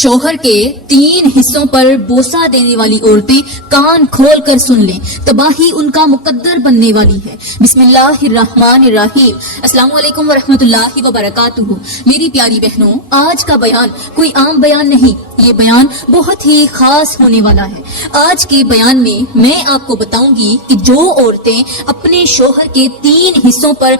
شوہر کے 3 حصوں پر بوسہ دینے والی عورتیں کان کھول کر سن لیں، تباہی ان کا مقدر بننے والی ہے۔ بسم اللہ الرحمن الرحیم۔ السلام علیکم ورحمۃ اللہ وبرکاتہ۔ میری پیاری بہنوں، آج کا بیان کوئی عام بیان نہیں، یہ بیان بہت ہی خاص ہونے والا ہے۔ آج کے بیان میں میں آپ کو بتاؤں گی کہ جو عورتیں اپنے شوہر کے 3 حصوں پر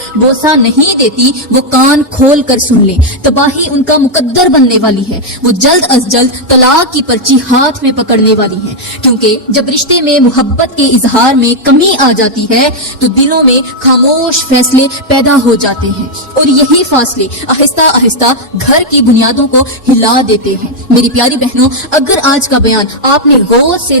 بوسہ نہیں دیتی وہ کان کھول کر سن لیں، تباہی ان کا مقدر بننے والی ہے۔ وہ جلد از جلد طلاق کی پرچی ہاتھ میں پکڑنے والی ہے، کیونکہ جب رشتے میں محبت کے اظہار میں کمی آ جاتی ہے تو دلوں میں خاموش فیصلے پیدا ہو جاتے ہیں، اور یہی فاصلے آہستہ آہستہ گھر کی بنیادوں کو ہلا دیتے ہیں۔ میری پیاری بہنوں، اگر آج کا بیان آپ نے غور سے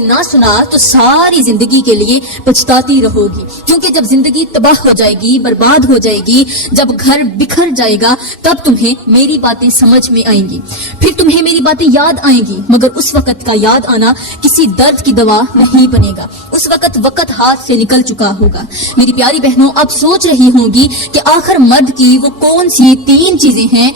نہ سنا تو ساری زندگی کے لیے پچھتاتی رہو گی، کیونکہ جب زندگی تباہ ہو جائے گی، برباد ہو جائے گی، جب گھر بکھر جائے گا، تب تمہیں میری باتیں سمجھ میں آئیں گی، پھر تمہیں میری باتیں یاد آئیں گی، مگر اس وقت کا یاد آنا کسی درد کی دوا نہیں بنے گا۔ اس وقت ہاتھ سے نکل چکا ہوگا۔ میری پیاری بہنوں، اب سوچ رہی ہوں گی کہ آخر مرد کی وہ کون سی 3 چیزیں ہیں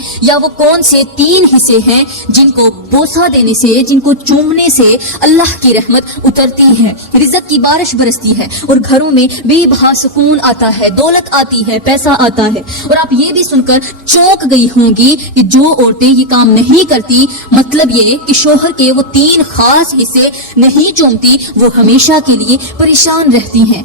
یا وہ کون سے 3 حصے ہیں جن کو بوسہ دینے سے، جن کو چومنے سے اللہ کی رحمت اترتی ہے، رزق کی بارش برستی ہے، اور گھروں میں بے بہا سکون آتا ہے، دولت آتی ہے، پیسہ آتا ہے۔ اور آپ یہ بھی سن کر چونک گئی ہوں گی کہ جو عورتیں یہ کام نہیں کرتی، مطلب یہ کہ شوہر کے وہ 3 خاص حصے نہیں چومتی، وہ ہمیشہ کے لیے پریشان رہتی ہیں،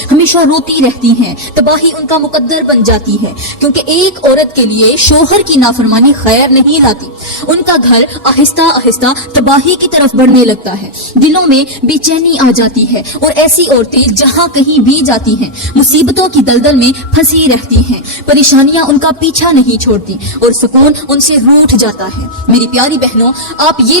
ہمیشہ روتی رہتی ہیں، تباہی ان کا مقدر بن جاتی ہے، کیونکہ ایک عورت کے لیے شوہر کی نافرمانی خیر نہیں لاتی۔ ان کا گھر آہستہ آہستہ تباہی کی طرف بڑھنے لگتا ہے، دلوں میں بے چینی آ جاتی ہے، اور ایسی عورتیں جہاں کہیں بھی جاتی ہیں مصیبتوں کی دلدل میں پھنسی رہتی ہیں، پریشانیاں ان کا پیچھا نہیں چھوڑتی، اور سکون ان سے روٹھ جاتا ہے۔ میری پیاری بہنوں، آپ یہ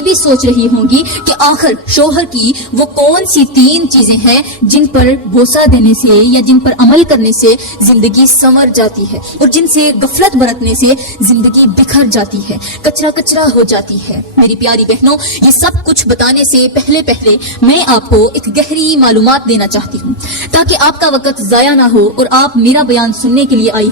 بھی سوچ رہی ہوں گی کہ آخر شوہر کی وہ کون سی 3 چیزیں ہیں جن پر بوسہ دینے سے یا جن پر عمل کرنے سے زندگی سنور جاتی ہے، اور جن سے غفلت برتنے سے زندگی بکھر جاتی ہے، کچرا کچرا ہو جاتی ہے۔ میری پیاری بہنوں، یہ سب کچھ بتانے سے پہلے میں آپ کو ایک گہری معلومات دینا چاہتی ہوں، تاکہ آپ کا وقت ضائع نہ ہو اور آپ میرا بیان سننے کے لیے آئی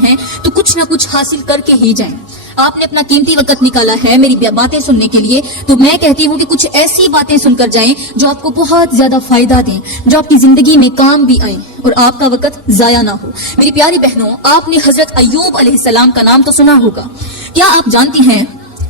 ہیں تو کچھ نہ کچھ حاصل کر کے ہی جائیں۔ آپ نے اپنا قیمتی وقت نکالا ہے میری باتیں سننے کے لیے، تو میں کہتی ہوں کہ کچھ ایسی باتیں سن کر جائیں جو آپ کو بہت زیادہ فائدہ دیں، جو آپ کی زندگی میں کام بھی آئیں، اور آپ کا وقت ضائع نہ ہو۔ میری پیاری بہنوں، آپ نے حضرت ایوب علیہ السلام کا نام تو سنا ہوگا۔ کیا آپ جانتی ہیں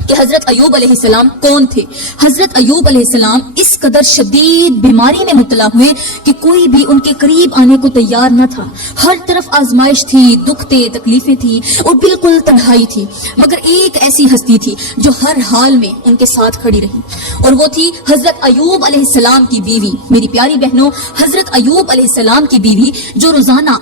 کہ حضرت ایوب علیہ السلام کون تھے؟ حضرت ایوب علیہ السلام اس قدر شدید بیماری میں مبتلا ہوئے کہ کوئی بھی ان کے قریب آنے کو تیار نہ تھا۔ ہر طرف آزمائش تھی، دکھ تھے، تکلیفیں تھی، اور بالکل تنہائی تھی، مگر ایک ایسی ہستی تھی جو ہر حال میں ان کے ساتھ کھڑی رہی، اور وہ تھی حضرت ایوب علیہ السلام کی بیوی۔ میری پیاری بہنوں، حضرت ایوب علیہ السلام کی بیوی جو روزانہ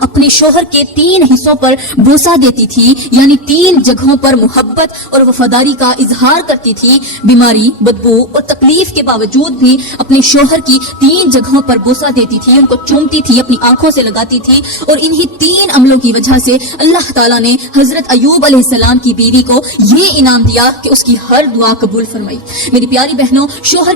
اپنے شوہر کے 3 حصوں پر بوسہ دیتی تھی، یعنی 3 جگہوں پر محبت اور وفاداری کا اظہار کرتی تھی، بیماری، بدبو اور تکلیف کے باوجود بھی اپنے شوہر کی 3 جگہوں پر بوسہ دیتی تھی، ان کو چومتی تھی، اپنی آنکھوں سے لگاتی تھی، اور انہی 3 عملوں کی وجہ سے اللہ تعالیٰ نے حضرت ایوب علیہ السلام کی بیوی کو یہ انعام دیا کہ اس کی ہر دعا قبول فرمائی۔ میری پیاری بہنوں، شوہر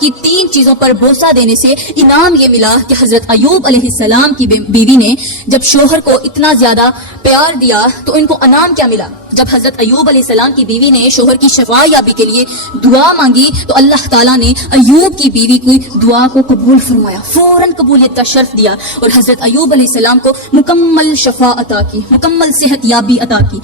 کی 3 چیزوں پر بوسہ دینے سے انعام یہ ملا کہ حضرت ایوب علیہ السلام کی بیوی نے جب شوہر کو اتنا زیادہ پیار دیا تو ان کو انعام کیا ملا؟ جب حضرت ایوب علیہ السلام کی بیوی نے شوہر کی شفا یابی کے لیے دعا مانگی تو اللہ تعالیٰ نے ایوب کی بیوی کی دعا کو قبول فرمایا، فوراً قبولیت کا شرف دیا، اور حضرت ایوب علیہ السلام کو مکمل شفا عطا کی، مکمل صحت یابی عطا کی۔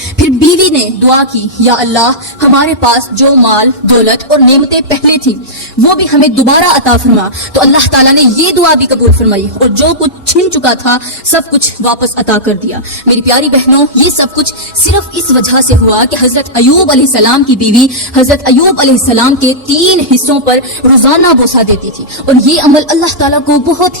پھر بیوی نے دعا کی، یا اللہ، ہمارے پاس جو مال، دولت اور نعمتیں پہلے تھی وہ بھی ہمیں دوبارہ عطا فرما۔ تو اللہ تعالیٰ نے یہ دعا بھی قبول فرمائی، اور جو کچھ چھن چکا تھا سب کچھ واپس عطا کر دیا۔ میری پیاری بہنوں، یہ سب کچھ صرف اس وجہ سے ہوا کہ حضرت ایوب علیہ السلام کی بیوی حضرت ایوب علیہ السلام کے 3 حصوں پر روزانہ بوسہ دیتی تھی، اور یہ عمل اللہ تعالیٰ کو بہت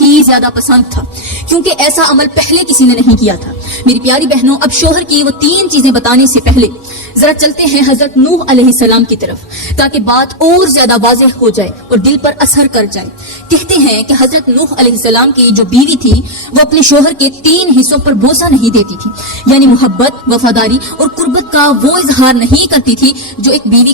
ہی زیادہ پسند تھا، کیونکہ ایسا عمل پہلے کسی نے نہیں کیا تھا۔ میری پیاری بہنوں، اب شوہر کی وہ 3 چیزیں بتانے سے پہلے ذرا چلتے ہیں حضرت نوح علیہ السلام کی طرف، تاکہ بات اور زیادہ واضح ہو جائے اور دل پر اثر کر جائے۔ کہتے ہیں کہ حضرت نوح علیہ السلام کی جو بیوی تھی وہ اپنے شوہر کے 3 حصوں پر بوسہ نہیں دیتی تھی، یعنی محبت، وفاداری اور قربت کا وہ اظہار نہیں کرتی تھی جو ایک بیوی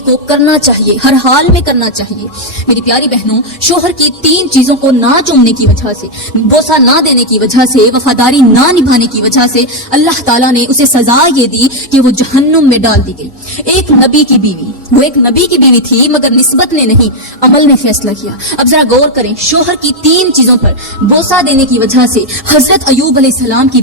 کو کرنا چاہیے، ہر حال میں کرنا چاہیے۔ میری پیاری بہنوں، شوہر کی 3 چیزوں کو نہ چومنے کی وجہ سے، بوسہ نہ دینے کی وجہ سے، وفاداری نہ نبھانے کی وجہ سے اللہ تعالیٰ نے اسے سزا یہ دی کہ وہ جہنم میں ڈال دی گئی. ایک نبی کی بیوی، وہ ایک نبی کی بیوی تھی مگر نسبت نے نہیں عمل نے فیصلہ کیا. اب ذرا غور کریں، شوہر کی 3 چیزوں پر بوسہ دینے کی وجہ سے حضرت ایوب علیہ السلام کی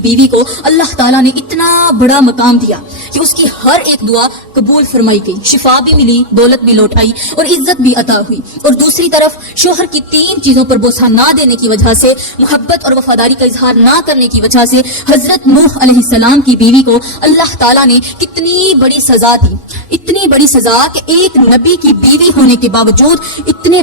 بیوی کو اللہ تعالیٰ نے اتنا بڑا مقام دیا کہ اس کی ہر ایک دعا قبول فرمائی گئی، شفا بھی ملی، دولت بھی لوٹ آئی اور عزت بھی عطا ہوئی. اور دوسری طرف شوہر کی 3 چیزوں پر بوسہ نہ دینے کی وجہ سے، محبت اور وفاداری کا اظہار نہ کرنے کی وجہ سے حضرت نوح علیہ السلام کی بیوی کو اللہ تعالیٰ نے کتنی بڑی سزا دی، اتنی بڑی سزا کہ ایک نبی کی بیوی ہونے کے باوجود اتنے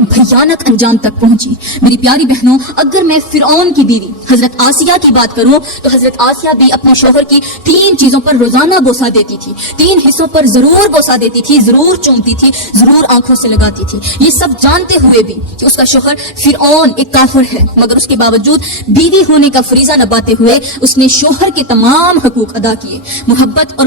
بھیانک انجام تک پہنچی. میری پیاری بہنوں، اگر میں فرعون کی بیوی حضرت آسیہ کی بات کروں تو حضرت آسیہ بھی اپنے شوہر کی 3 چیزوں پر روزانہ بوسہ دیتی تھی، 3 حصوں پر ضرور بوسہ دیتی تھی، ضرور چومتی تھی، ضرور آنکھوں سے لگاتی تھی. یہ سب جانتے ہوئے بھی کہ اس کا شوہر فرعون ایک کافر ہے، مگر اس کے باوجود بیوی ہونے کا فریضہ نبھاتے ہوئے اس نے شوہر کے تمام حقوق ادا کیے، محبت اور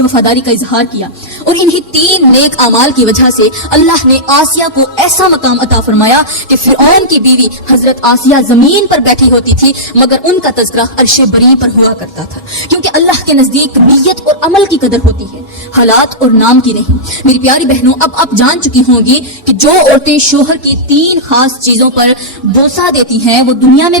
وفاداری کا اظہار کیا. اور انہی 3 نیک اعمال کی وجہ سے اللہ نے آسیہ کو ایسا مقام عطا فرمایا کہ فرعون کی بیوی حضرت آسیہ زمین پر بیٹھی ہوتی تھی مگر ان کا تذکرہ عرش بری پر ہوا کرتا تھا، کیونکہ اللہ کے نزدیک نیت اور عمل کی قدر ہوتی ہے، حالات اور نام کی نہیں. میری پیاری بہنوں، اب آپ جان چکی ہوں گی کہ جو عورتیں شوہر کی 3 خاص چیزوں پر بوسہ دیتی ہیں وہ دنیا میں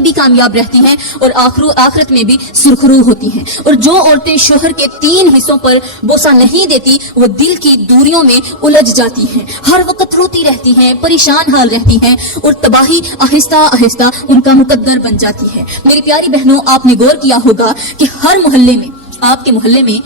بھی کامیاب رہتی ہیں اور آخرت میں بھی سرخرو ہوتی ہیں. اور جو عورتیں شوہر کے 3 حصوں پر بوسہ نہیں دیتی وہ دل کی دوریوں میں الجھ جاتی ہیں، ہر وقت روتی رہتی ہیں، پریشان حال رہتی ہیں اور تباہی آہستہ آہستہ ان کا مقدر بن جاتی ہے. میری پیاری بہنوں، آپ نے غور کیا ہوگا کہ ہر محلے میں، آپ کے محلے میں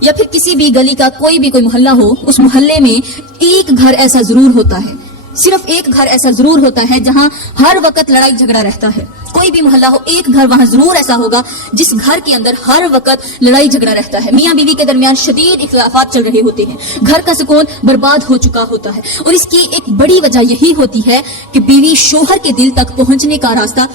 یا پھر کسی بھی گلی کا کوئی محلہ ہو، اس محلے میں ایک گھر ایسا ضرور ہوتا ہے، صرف ایک گھر ایسا ضرور ہوتا ہے جہاں ہر وقت لڑائی جھگڑا رہتا ہے. کوئی بھی محلہ ہو، ایک گھر وہاں ضرور ایسا ہوگا جس گھر کے اندر ہر وقت لڑائی جھگڑا رہتا ہے، میاں بیوی کے درمیان شدید اختلافات چل رہے ہوتے ہیں، گھر کا سکون برباد ہو چکا ہوتا ہے. اور اس کی ایک بڑی وجہ یہی ہوتی ہے کہ بیوی شوہر کے دل تک پہنچنے کا راستہ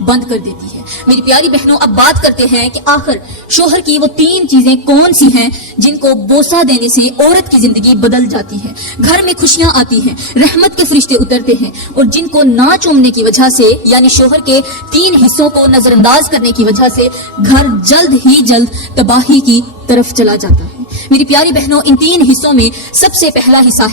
بند کر دیتی ہے. میری پیاری بہنوں، اب بات کرتے ہیں کہ آخر شوہر کی وہ 3 چیزیں کون سی ہیں جن کو بوسہ دینے سے عورت کی زندگی بدل جاتی ہے، گھر میں خوشیاں آتی ہیں، رحمت کے فرشتے اترتے ہیں، اور جن کو نہ چومنے کی وجہ سے، یعنی شوہر کے 3 حصوں کو نظر انداز کرنے کی وجہ سے گھر جلد ہی جلد تباہی کی طرف چلا جاتا ہے. میری پیاری بہنوں، ان 3 حصوں میں سب سے پہلا حصہ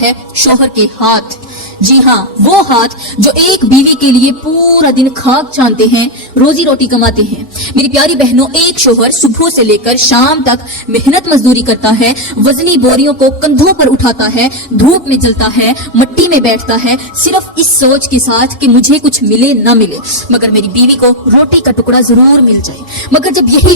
ہے شوہر کے ہاتھ. جی ہاں، وہ ہاتھ جو ایک بیوی کے لیے پورا دن کھاک چھانتے ہیں، روزی روٹی کماتے ہیں. میری پیاری بہنوں، ایک شوہر صبح سے لے کر شام تک محنت مزدوری کرتا ہے، وزنی بوریوں کو کندھوں پر اٹھاتا ہے، دھوپ میں جلتا ہے، مٹی میں بیٹھتا ہے، صرف اس سوچ کے ساتھ کہ مجھے کچھ ملے نہ ملے مگر میری بیوی کو روٹی کا ٹکڑا ضرور مل جائے. مگر جب یہی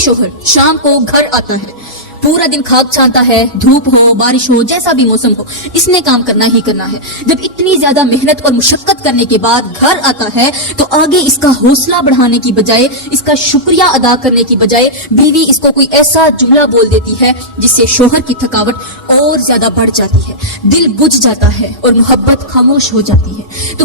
شوہر شام کو گھر آتا ہے، پورا دن کھاک چھانتا ہے، دھوپ ہو بارش ہو جیسا بھی موسم ہو، اس نے کام کرنا ہی کرنا ہے. جب اتنی زیادہ محنت اور مشقت کرنے کے بعد گھر آتا ہے تو آگے اس کا حوصلہ بڑھانے کی بجائے، اس کا شکریہ ادا کرنے کی بجائے بیوی اس کو کوئی ایسا جملہ بول دیتی ہے جس سے شوہر کی تھکاوٹ اور زیادہ بڑھ جاتی ہے، دل بجھ جاتا ہے اور محبت خاموش ہو جاتی ہے. تو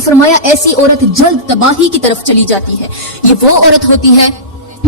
فرمایا ایسی عورت جلد تباہی کی طرف چلی جاتی ہے. یہ وہ عورت ہوتی ہے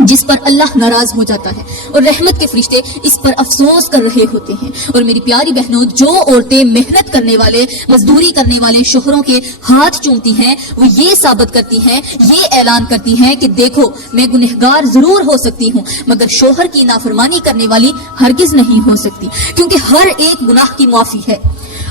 جس پر اللہ ناراض ہو جاتا ہے اور رحمت کے فرشتے اس پر افسوس کر رہے ہوتے ہیں. اور میری پیاری بہنوں، جو عورتیں محنت کرنے والے، مزدوری کرنے والے شوہروں کے ہاتھ چومتی ہیں، وہ یہ ثابت کرتی ہیں، یہ اعلان کرتی ہیں کہ دیکھو، میں گنہگار ضرور ہو سکتی ہوں مگر شوہر کی نافرمانی کرنے والی ہرگز نہیں ہو سکتی، کیونکہ ہر ایک گناہ کی معافی ہے.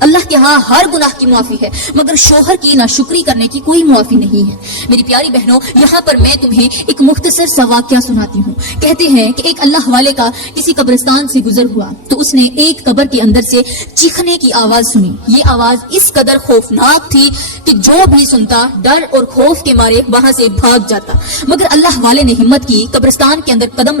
اللہ کے ہاں ہر گناہ کی معافی ہے مگر شوہر کی ناشکری کرنے کی کوئی معافی نہیں ہے. میری پیاری بہنوں، یہاں پر میں تمہیں ایک مختصر سا واقعہ سناتی ہوں. کہتے ہیں کہ ایک اللہ والے کا کسی قبرستان سے گزر ہوا تو اس نے ایک قبر کے اندر سے چیخنے کی آواز سنی. یہ آواز اس قدر خوفناک تھی کہ جو بھی سنتا ڈر اور خوف کے مارے وہاں سے بھاگ جاتا. مگر اللہ والے نے ہمت کی، قبرستان کے اندر قدم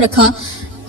رکھا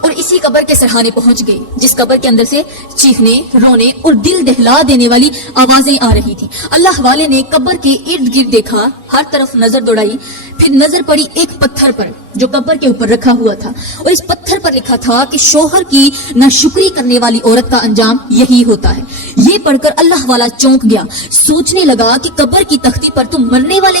اور اسی قبر کے سرحانے پہنچ گئی جس قبر کے اندر سے چیخنے، رونے اور دل دہلا دینے والی آوازیں آ رہی تھی. اللہ والے نے قبر کے ارد گرد دیکھا، ہر طرف نظر دوڑائی، پھر نظر پڑی ایک پتھر پر جو قبر کے اوپر رکھا ہوا تھا اور اس پتھر پر لکھا تھا کہ شوہر کی ناشکری کرنے والی عورت کا انجام یہی ہوتا ہے. یہ پڑھ کر اللہ والا چونک گیا، سوچنے لگا کہ قبر کی تختی پر تو مرنے والے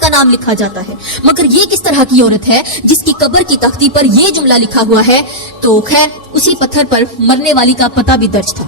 کا نام لکھا جاتا ہے مگر یہ کس طرح کی عورت ہے جس کی قبر کی تختی پر یہ جملہ لکھا ہوا ہے. تو خیر اسی پتھر پر مرنے والی کا پتہ بھی درج تھا.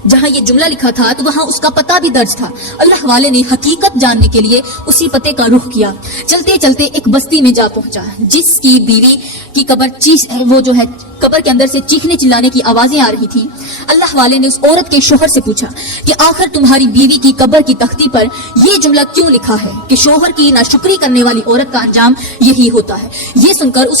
جہاں یہ جملہ لکھا تھا تو وہاں اس کا پتہ بھی درج تھا۔ اللہ والے نے حقیقت جاننے کے لیے اسی پتے کا رخ کیا۔ چلتے چلتے ایک بستی میں جا پہنچا جس کی بیوی کی قبر کے اندر سے چیخنے چلانے کی آوازیں آ رہی تھی۔ اللہ والے نے اس عورت کے شوہر سے پوچھا کہ آخر تمہاری بیوی کی قبر کی تختی پر یہ جملہ کیوں لکھا ہے کہ شوہر کی ناشکری کرنے والی عورت کا انجام یہی ہوتا ہے۔ یہ سن کر اس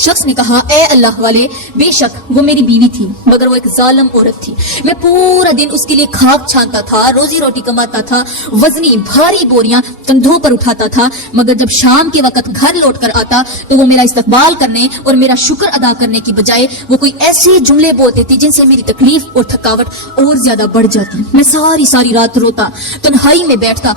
شخص نے کہا، اے اللہ والے، بے شک وہ میری بیوی تھی مگر وہ ایک ظالم عورت تھی۔ میں پورا دن اس کے لیے کھاک چھانتا تھا، روزی روٹی کماتا تھا، وزنی بھاری بوریاں کندھوں پر اٹھاتا تھا، مگر جب شام کے وقت گھر لوٹ کر آتا تو وہ میرا استقبال کرنے اور میرا شکر ادا کرنے کی بجائے وہ کوئی ایسے جملے بولتے تھے جن سے میری تکلیف اور تھکاوٹ اور زیادہ بڑھ جاتی۔ میں ساری رات روتا، تنہائی میں بیٹھتا،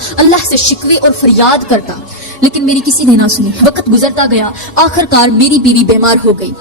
اللہ سے شکوے اور فریاد کرتا، لیکن میری کسی نے نہ سنی۔ وقت گزرتا گیا، آخر کار میری بیوی بیمار ہو گئی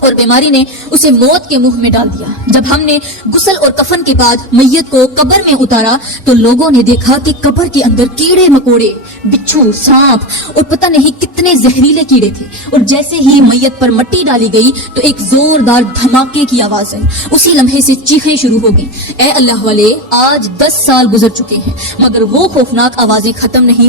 اور بیماری نے اسے موت کے منہ میں ڈال دیا۔ جب ہم نے غسل اور کفن کے بعد میت کو قبر میں اتارا تو لوگوں نے دیکھا کہ قبر کے اندر کیڑے مکوڑے، بچھو، سانپ اور پتہ نہیں کتنے زہریلے کیڑے تھے، اور جیسے ہی میت پر مٹی ڈالی گئی تو ایک زوردار دھماکے کی آواز آئی۔ اسی لمحے سے چیخیں شروع ہو گئیں۔ اے اللہ والے، آج 10 سال گزر چکے ہیں مگر وہ خوفناک آوازیں ختم نہیں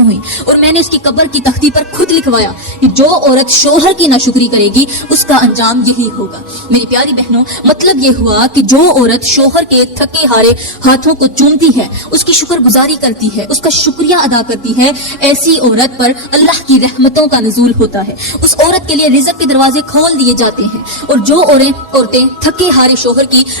ہوئی، اور میں نے اس کی قبر کی تختی پر خود لکھوایا کہ جو عورت شوہر کی ناشکری کرے گی اس کا انجام یہی ہوگا۔ میری پیاری بہنوں، مطلب یہ ہوا کہ جو عورت شوہر کے تھکے ہارے ہاتھوں کو چومتی ہے، اس کی شکر گزاری کرتی ہے، اس کا شکریہ ادا کرتی ہے، ایسی عورت پر اللہ کی رحمتوں کا نزول ہوتا ہے۔ اس عورت کے لیے رزق کے دروازے کھول دیے جاتے ہیں، اور جو عورتیں تھکے ہارے شوہر کی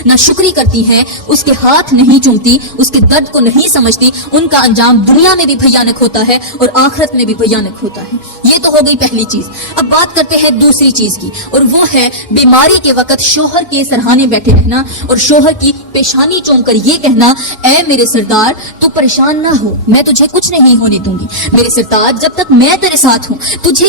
ناشکری کرتی ہیں، اس کے ہاتھ نہیں چومتی، اس کے درد کو نہیں سمجھتی، ان کا انجام دنیا میں بھی بھیانک ہوتا ہے اور آخرت میں بھی بھیانک ہوتا ہے۔ یہ تو ہو گئی پہلی چیز۔ اب بات کرتے ہیں دوسری چیز کی، اور وہ ہے بیماری کے وقت شوہر کے سرہانے بیٹھے رہنا اور شوہر کی پیشانی چوم کر یہ کہنا، اے میرے سردار، تو پریشان نہ ہو، میں تجھے کچھ نہیں ہونے دوں گی۔ میرے سردار، جب تک میں تیرے ساتھ ہوں تجھے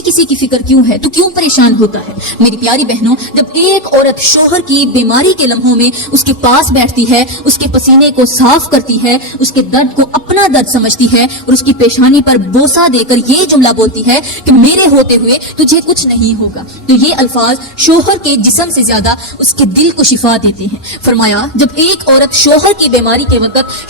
کسی کی فکر کیوں ہے؟ تو کیوں پریشان ہوتا ہے؟ میری پیاری بہنوں، جب ایک عورت شوہر کی بیماری کے لمحوں میں اس کے پاس بیٹھتی ہے، اس کے پسینے کو صاف کرتی ہے، اس کے درد کو اپنا درد سمجھتی ہے اور اس کی پیشانی پر بوسہ دے کر یہ جملہ بولتی ہے کہ میرے ہوتے ہوئے تجھے کچھ نہیں ہوگا، تو یہ الفاظ شوہر کے جسم سے زیادہ اس کے دل کو شفا دیتے ہیں۔ فرمایا، جب ایک عورت شوہر کی بیماری کے وقت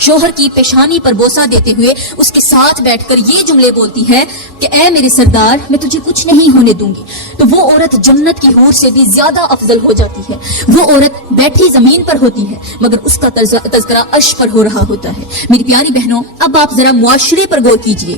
شوہر کی پیشانی پر بوسہ دیتے ہوئے اس کے ساتھ بیٹھ کر یہ جملے بولتی ہے کہ اے میرے سردار، میں تجھے کچھ نہیں ہونے دوں گی، تو وہ عورت جنت کی حور سے بھی زیادہ افضل ہو جاتی ہے۔ وہ عورت بیٹھی زمین پر ہوتی ہے مگر اس کا تذکرہ عرش پر ہو رہا ہوتا ہے۔ میری پیاری بہنوں، اب آپ ذرا معاشرے پر غور کیجئے۔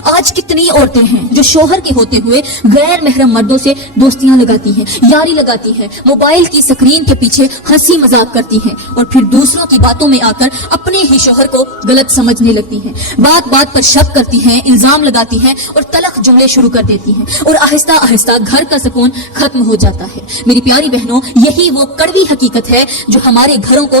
آج کتنی عورتیں ہیں جو شوہر کے ہوتے ہوئے غیر محرم مردوں سے دوستیاں لگاتی ہیں، یاری لگاتی ہیں، موبائل کی سکرین کے پیچھے ہنسی مذاق کرتی ہیں، اور پھر دوسروں کی باتوں میں آ کر اپنے ہی شوہر کو غلط سمجھنے لگتی ہیں، بات بات پر شک کرتی ہیں، الزام لگاتی ہیں اور تلخ جملے شروع کر دیتی ہیں، اور آہستہ آہستہ گھر کا سکون ختم ہو جاتا ہے۔ میری پیاری بہنوں، یہی وہ کڑوی حقیقت ہے جو ہمارے گھروں کو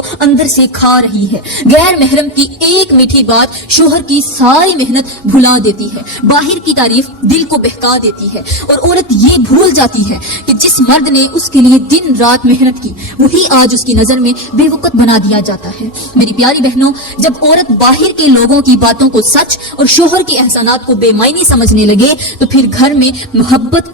اندر سے کھا رہی ہے۔ غیر محرم کی ایک میٹھی بات شوہر کی ساری محنت بھلا دیتی ہے، باہر کی تعریف دل کو بہکا دیتی ہے، اور عورت یہ بھول جاتی ہے کہ جس مرد نے اس کے لیے دن رات محنت کی وہی آج اس کی نظر میں بے وقت بنا دیا جاتا ہے۔ میری پیاری بہنوں، جب عورت باہر کے لوگوں کی باتوں کو سچ اور شوہر کے احسانات کو بے معنی سمجھنے لگے تو پھر گھر میں محبت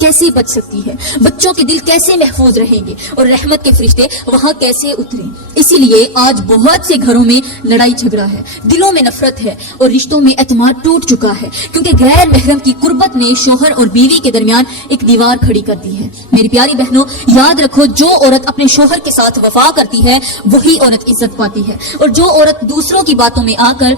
کیسے بچ سکتی ہے، بچوں کے دل کیسے محفوظ رہیں گے اور رحمت کے فرشتے وہاں کیسے اتریں؟ اسی لیے آج بہت سے گھروں میں لڑائی جھگڑا ہے، دلوں میں نفرت ہے اور رشتوں میں اعتماد ٹوٹ چکا ہے، کیونکہ غیر محرم کی قربت نے شوہر اور بیوی کے درمیان ایک دیوار کھڑی کر دی ہے۔ میری پیاری بہنوں، یاد رکھو، جو عورت اپنے شوہر کے ساتھ وفا کرتی ہے وہی عورت عزت پاتی ہے، اور جو عورت دوسروں کی باتوں میں آ کر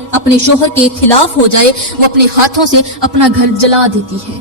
اپنے شوہر کے خلاف ہو جائے وہ اپنے ہاتھوں سے اپنا گھر جلا دیتی ہے۔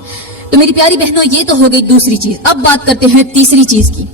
تو میری پیاری بہنوں، یہ تو ہو گئی دوسری چیز۔ اب بات کرتے ہیں تیسری چیز کی،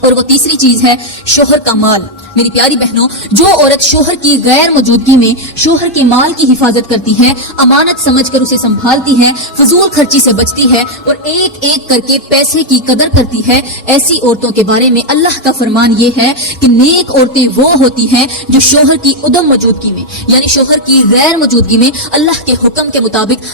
اور وہ تیسری چیز ہے شوہر کا مال۔ میری پیاری بہنوں، جو عورت شوہر کی غیر موجودگی میں شوہر کے مال کی حفاظت کرتی ہے، امانت سمجھ کر اسے سنبھالتی ہے، فضول خرچی سے بچتی ہے اور ایک ایک کر کے پیسے کی قدر کرتی ہے، ایسی عورتوں کے بارے میں اللہ کا فرمان یہ ہے کہ نیک عورتیں وہ ہوتی ہیں جو شوہر کی عدم موجودگی میں، یعنی شوہر کی غیر موجودگی میں اللہ کے حکم کے مطابق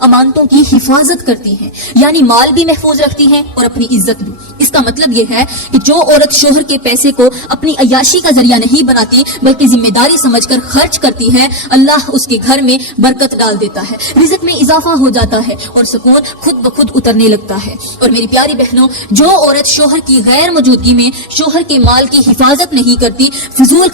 امانتوں کی حفاظت کرتی ہیں، یعنی مال بھی محفوظ رکھتی ہیں اور اپنی عزت بھی۔ اس کا مطلب یہ ہے کہ جو عورت شوہر کے پیسے کو اپنی عیاشی کا ذریعہ نہیں بناتی بلکہ ذمہ داری سمجھ کر خرچ کرتی ہے، اللہ اس کے گھر میں برکت ڈال دیتا ہے، رزق میں اضافہ ہو جاتا ہے اور سکون خود بخود اترنے لگتا ہے۔ اور میری پیاری بہنوں، جو عورت شوہر کی غیر موجودگی میں شوہر کے مال کی حفاظت نہیں کرتی، فضول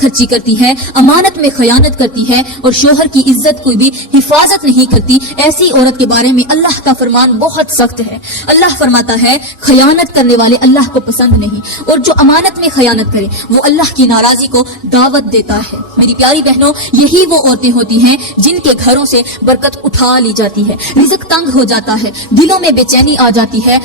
خرچی کرتی ہے، امانت میں خیانت کرتی ہے اور شوہر کی عزت کو بھی حفاظت نہیں کرتی، ایسی عورت کے بارے میں اللہ کا فرمان بہت سخت ہے۔ اللہ فرماتا ہے خیانت کرنے والے اللہ کو پسند نہیں، اور جو امانت میں خیانت کرے وہ اللہ کی ناراضی کو دعوت دیتا ہے۔ میری پیاری بہنوں، یہی وہ عورتیں ہوتی ہیں جن کے گھروں سے برکت اٹھا لی جاتی ہے، رزق تنگ ہو جاتا ہے، دلوں میں بے چینی آ جاتی ہے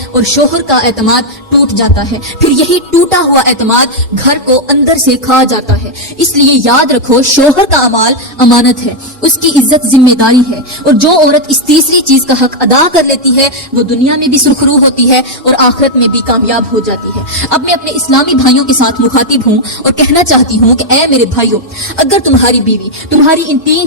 اور شوہر کا اعتماد ٹوٹ جاتا ہے، پھر یہی ٹوٹا ہوا اعتماد گھر کو اندر سے کھا جاتا ہے۔ اس لیے یاد رکھو، شوہر کا مال امانت ہے، اس کی عزت ذمہ داری ہے، اور جو عورت اس تیسری چیز کا حق ادا کر لیتی ہے وہ دنیا میں بھی سرخرو ہوتی ہے اور آخرت میں بھی کامیاب ہو جاتی ہے۔ اب میں اپنے اسلامی بھائیوں کے ساتھ مخاطب ہوں اور کہنا چاہتی ہوں کہ اے میرے بھائیوں، اگر تمہاری بیوی تمہاری ان 3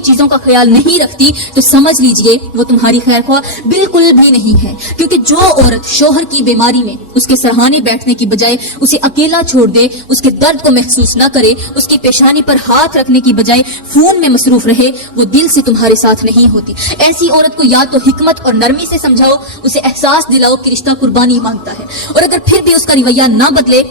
چیزوں کا خیال نہیں رکھتی تو سمجھ لیجئے وہ تمہاری خیر خواہ بالکل بھی نہیں ہے، کیونکہ جو عورت شوہر کی بیماری میں اس کے سرہانے بیٹھنے کی بجائے اسے اکیلا چھوڑ دے، اس کے درد کو محسوس نہ کرے، اس کی پیشانی پر ہاتھ رکھنے کی بجائے فون میں مصروف رہے، وہ دل سے تمہارے ساتھ نہیں ہوتی۔ ایسی عورت کو یا تو حکمت اور نرمی سے سمجھاؤ، اسے احساس دلاؤ کہ رشتہ قربانی مانگتا ہے، اور اگر پھر بھی اس کا رویہ نہ بدلے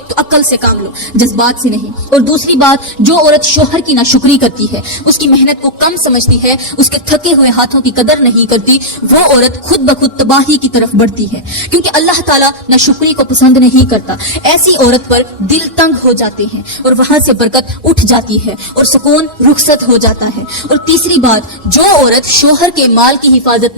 تو عقل سے کام لو، جذبات سے نہیں۔ اور دوسری بات، جو عورت شوہر کی ناشکری کرتی ہے، اس کی محنت کو کم سمجھتی ہے، اس کے تھکے ہوئے ہاتھوں کی قدر نہیں کرتی، وہ عورت خود بخود تباہی کی طرف بڑھتی ہے، کیونکہ اللہ تعالیٰ ناشکری کو پسند نہیں کرتا۔ ایسی عورت پر دل تنگ ہو جاتے ہیں اور وہاں سے برکت اٹھ جاتی ہے اور سکون رخصت ہو جاتا ہے۔ اور تیسری بات، جو عورت شوہر کے مال کی حفاظت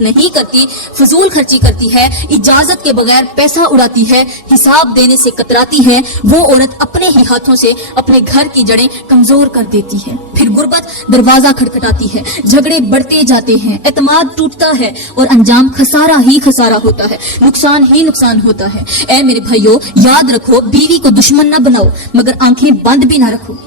نہیں کرتی، فضول خرچی کرتی ہے، اجازت کے بغیر پیسہ اڑاتی ہے، حساب دینے سے کتراتی ہے، وہ عورت اپنے ہی ہاتھوں سے اپنے گھر کی جڑیں کمزور کر دیتی ہے، پھر غربت دروازہ کھٹکھٹاتی ہے، جھگڑے بڑھتے جاتے ہیں، اعتماد ٹوٹتا ہے اور انجام خسارہ ہی خسارہ ہوتا ہے، نقصان ہی نقصان ہوتا ہے۔ اے میرے بھائیو، یاد رکھو، بیوی کو دشمن نہ بناؤ مگر آنکھیں بند بھی نہ رکھو،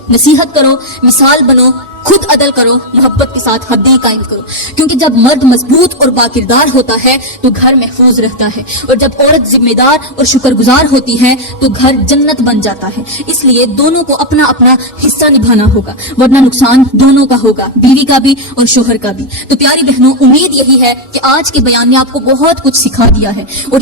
نصیحت کرو، مثال بنو، خود عدل کرو، محبت کے ساتھ حدیں قائم کرو، کیونکہ جب مرد مضبوط اور باکردار ہوتا ہے تو گھر محفوظ رہتا ہے، اور جب عورت ذمہ دار اور شکر گزار ہوتی ہے تو گھر جنت بن جاتا ہے۔ اس لیے دونوں کو اپنا اپنا حصہ نبھانا ہوگا، ورنہ نقصان دونوں کا ہوگا، بیوی کا بھی اور شوہر کا بھی۔ تو پیاری بہنوں، امید یہی ہے کہ آج کے بیان نے آپ کو بہت کچھ سکھا دیا ہے اور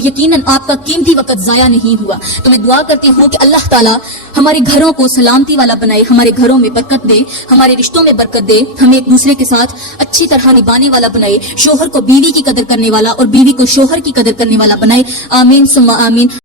یقیناً آپ کا قیمتی وقت ضائع نہیں ہوا۔ تو میں دعا کرتی ہوں کہ اللہ تعالیٰ ہمارے گھروں کو سلامتی والا بنائے، ہمارے گھروں میں برکت دے، ہمارے رشتوں میں برکت دے، ہمیں ایک دوسرے کے ساتھ اچھی طرح نبھانے والا بنائے، شوہر کو بیوی کی قدر کرنے والا اور بیوی کو شوہر کی قدر کرنے والا بنائے۔ آمین ثم آمین۔